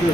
Hello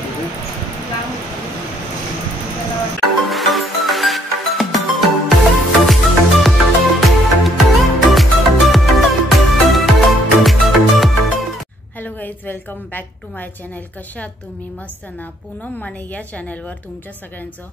guys, welcome back to my channel. कशा आहात तुम्ही? मस्त ना. पूनम माने या चॅनलवर तुमच्या सगळ्यांचं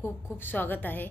खूप खूप स्वागत आहे.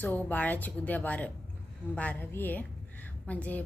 सो बाळाची उद्या 12वी आहे, म्हणजे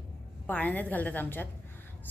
पाळण्यात घालतात आमच्यात.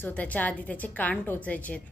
सो त्याच्या आधी त्याचे कान टोचायचे आहेत.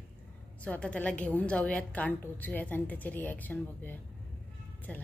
सो आता त्याला घेऊन जाऊयात, कान टोचूयात आणि त्याचे रिॲक्शन बघूया. चला.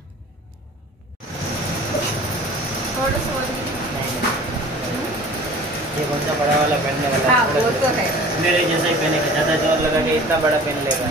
ये कौन सा बड़ा वाला पहनने वाला? हाँ, वो तो है। मेरे जैसा ही पहनेगा, ज्यादा जोर लगा के इतना बड़ा पहन लेगा।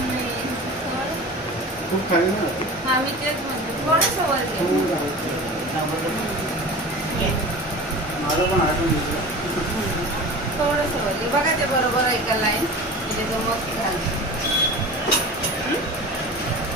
हाँ, मी तेच म्हणते, थोडंसं वर घे. थोडंसं वर घे. बघा ते बरोबर आहे का लाईन? म्हणजे तो मग घाल.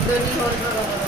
दोन्ही होल बरोबर.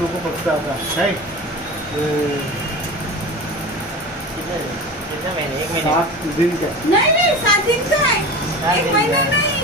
नको फक्त आता काय कितना महीने? 1 महीने 7 दिन का नहीं 7 दिन का है, 1 महीना नहीं.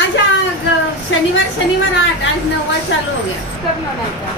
आज शनिवार 8, आज 9 चालू हो गया. करणार नाही का?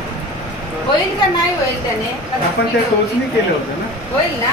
होईल का नाही होईल त्याने? आपण ते टोचणी केलं होतं ना. होईल ना.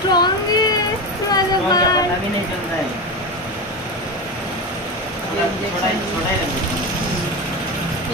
स्ट्रॉंगेस्ट माझा बाळ. अभी नहीं चल रहा है.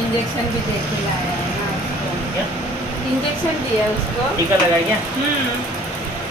इंजेक्शन भी दे के लाया है ना उसको. इंजेक्शन दिया उसको. टीका लगा क्या?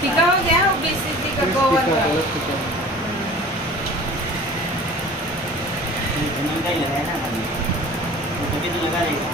टीका हो गया. BCG का गोवर का. का ही लगाया ना खाली, तो कभी तो लगा रहेगा.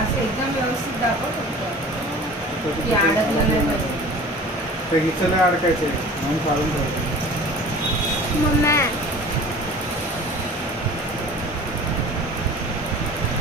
असं एकदम व्यवस्थित दाखव फक्त की अडकलं नाही पाहिजे. ते हिचं अडकायचे म्हणून काढून ठेवतो. मम्मा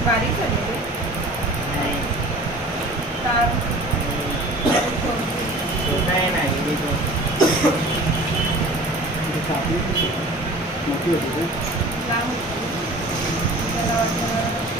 बारीक झाली रे. नहीं तार छोटा है ना ये तो. कापली मोठी होती ते. लांब होती. त्याला वाटलं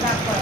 दाखवा.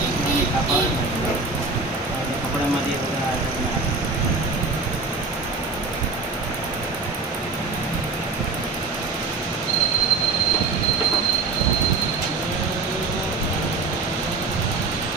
कपड्यामध्ये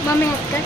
मम्मी हात कर.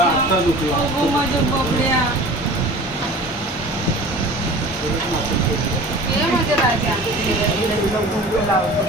आता दुखला. अगो माझ्या बबड्या. हे माझ्या राजा. लावतो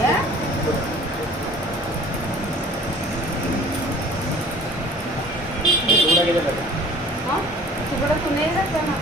तुकडा तू नाही जात ना.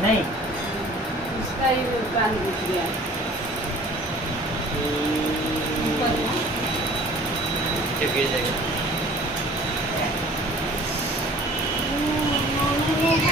नहीं इसका ही कान घुस गया. गिर जाएगा.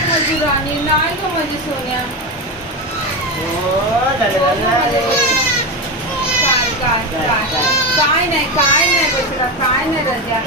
माझी राणी नाही का माझी सोन्या. काय नाही बसला. काय नाही राजा.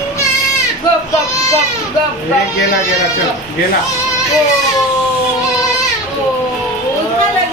गप गप गप गप. गेला चल गेला.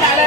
झालं